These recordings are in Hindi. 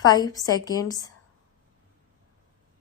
5 seconds.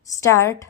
स्टार्ट।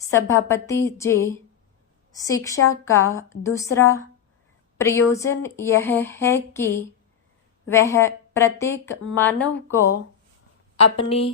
सभापति जी, शिक्षा का दूसरा प्रयोजन यह है कि वह प्रत्येक मानव को अपनी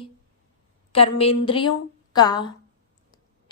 कर्मेंद्रियों का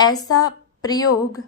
ऐसा प्रयोग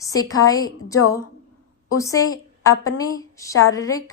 सिखाए जो उसे अपनी शारीरिक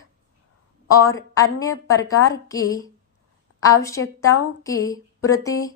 और अन्य प्रकार की आवश्यकताओं की पूर्ति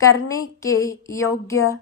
करने के योग्य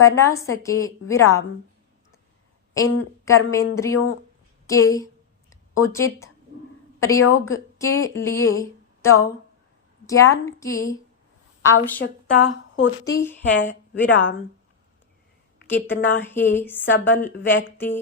बना सके। विराम। इन कर्मेंद्रियों के उचित प्रयोग के लिए तो ज्ञान की आवश्यकता होती है। विराम। कितना ही सबल व्यक्ति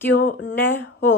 क्यों न हो,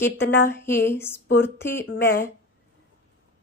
कितना ही स्फूर्ति में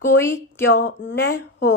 कोई क्यों न हो,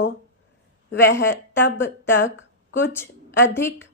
वह तब तक कुछ अधिक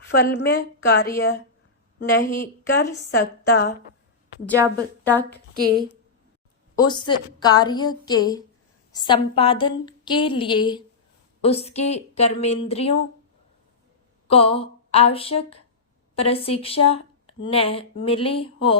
फलमय कार्य नहीं कर सकता जब तक कि उस कार्य के संपादन के लिए उसके कर्मेंद्रियों को आवश्यक प्रशिक्षा न मिली हो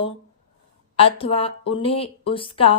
अथवा उन्हें उसका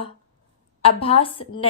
आभास न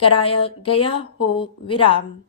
कराया गया हो। विराम।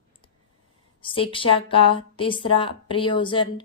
शिक्षा का तीसरा प्रयोजन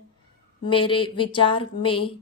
मेरे विचार में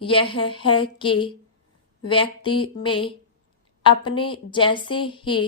यह है कि व्यक्ति में अपने जैसे ही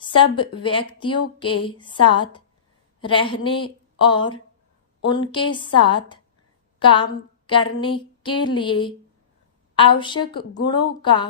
सब व्यक्तियों के साथ रहने और उनके साथ काम करने के लिए आवश्यक गुणों का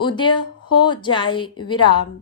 उदय हो जाए। विराम।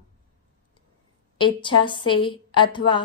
इच्छा से अथवा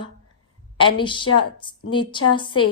अनिच्छा से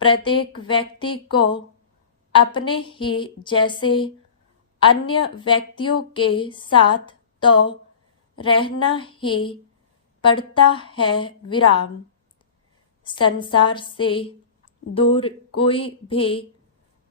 प्रत्येक व्यक्ति को अपने ही जैसे अन्य व्यक्तियों के साथ तो रहना ही पड़ता है। विराम। संसार से दूर कोई भी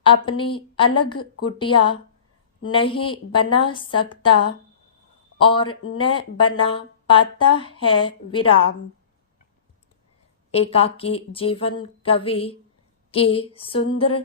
अपनी अलग कुटिया नहीं बना सकता और न बना पाता है। विराम। एकाकी जीवन कवि की सुंदर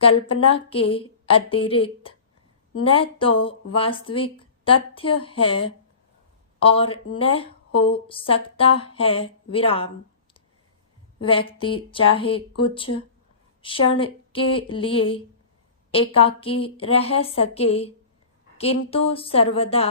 कल्पना के अतिरिक्त न तो वास्तविक तथ्य है और न हो सकता है। विराम। व्यक्ति चाहे कुछ क्षण के लिए एकाकी रह सके, किंतु सर्वदा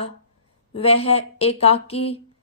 वह एकाकी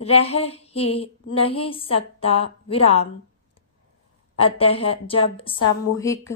रह ही नहीं सकता। विराम। अतः जब सामूहिक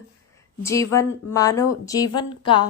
जीवन मानव जीवन का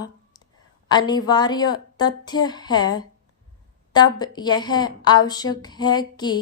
अनिवार्य तथ्य है, तब यह आवश्यक है कि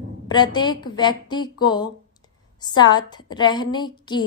प्रत्येक व्यक्ति को साथ रहने की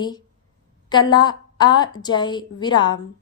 कला आ जाए। विराम।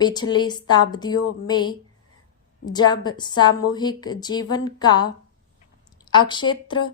पिछली शताब्दियों में जब सामूहिक जीवन का क्षेत्र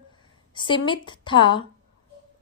सीमित था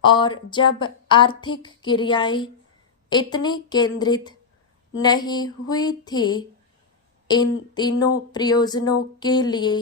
और जब आर्थिक क्रियाएं इतनी केंद्रित नहीं हुई थी, इन तीनों प्रयोजनों के लिए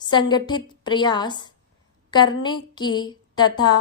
संगठित प्रयास करने की तथा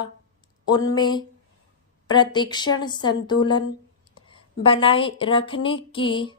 उनमें प्रतिक्षण संतुलन बनाए रखने की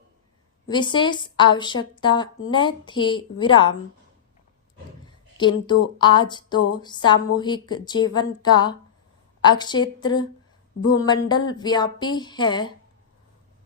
विशेष आवश्यकता न थी। विराम। किंतु आज तो सामूहिक जीवन का क्षेत्र भूमंडल व्यापी है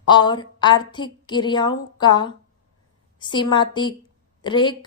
और आर्थिक क्रियाओं का सीमातिरेक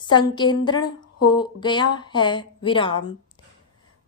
संकेंद्रण हो गया है। विराम।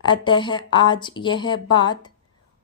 अतः आज यह बात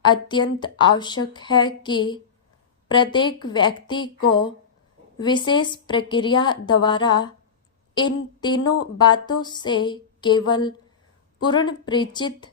अत्यंत आवश्यक है कि प्रत्येक व्यक्ति को विशेष प्रक्रिया द्वारा इन तीनों बातों से केवल पूर्ण परिचित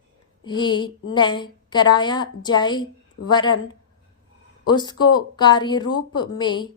ही न कराया जाए, वरन उसको कार्य रूप में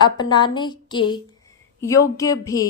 अपनाने के योग्य भी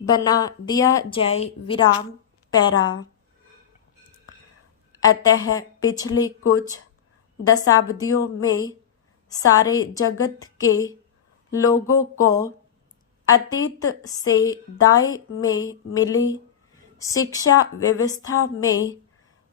बना दिया जाए। विराम। पैरा। अतः पिछली कुछ दशाब्दियों में सारे जगत के लोगों को अतीत से दाएं में मिली शिक्षा व्यवस्था में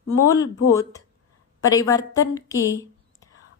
मूलभूत परिवर्तन की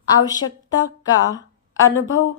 आवश्यकता का अनुभव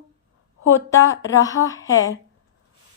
होता रहा है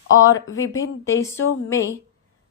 और विभिन्न देशों में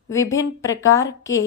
विभिन्न प्रकार के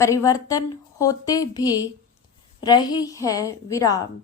परिवर्तन होते भी रही है विराम।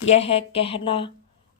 यह कहना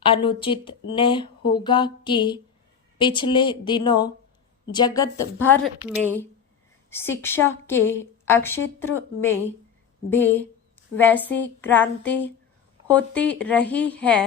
अनुचित न होगा कि पिछले दिनों जगत भर में शिक्षा के क्षेत्र में भी वैसी क्रांति होती रही है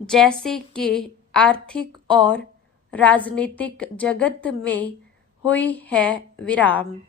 जैसे कि आर्थिक और राजनीतिक जगत में हुई है विराम।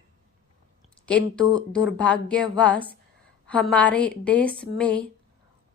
किंतु दुर्भाग्यवश हमारे देश में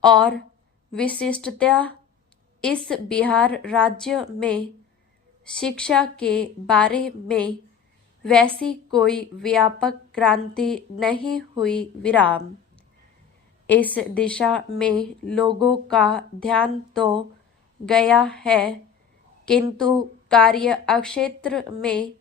और विशिष्टतया इस बिहार राज्य में शिक्षा के बारे में वैसी कोई व्यापक क्रांति नहीं हुई विराम। इस दिशा में लोगों का ध्यान तो गया है किंतु कार्य क्षेत्र में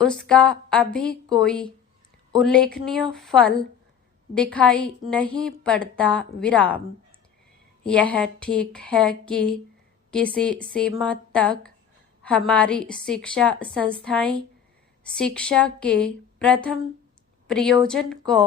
उसका अभी कोई उल्लेखनीय फल दिखाई नहीं पड़ता विराम। यह ठीक है कि किसी सीमा तक हमारी शिक्षा संस्थाएं शिक्षा के प्रथम प्रयोजन को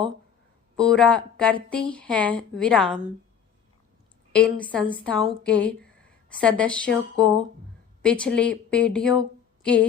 पूरा करती हैं विराम। इन संस्थाओं के सदस्यों को पिछली पीढ़ियों के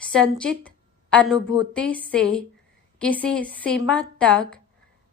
संचित अनुभूति से किसी सीमा तक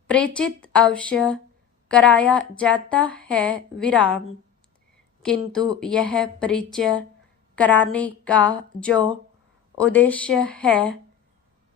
परिचित अवश्य कराया जाता है विराम, किंतु यह परिचय कराने का जो उद्देश्य है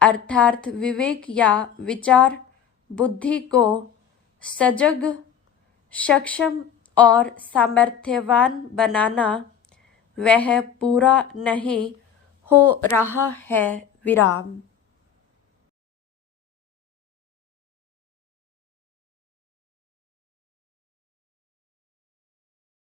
अर्थात विवेक या विचार बुद्धि को सजग, सक्षम और सामर्थ्यवान बनाना, वह पूरा नहीं हो रहा है विराम।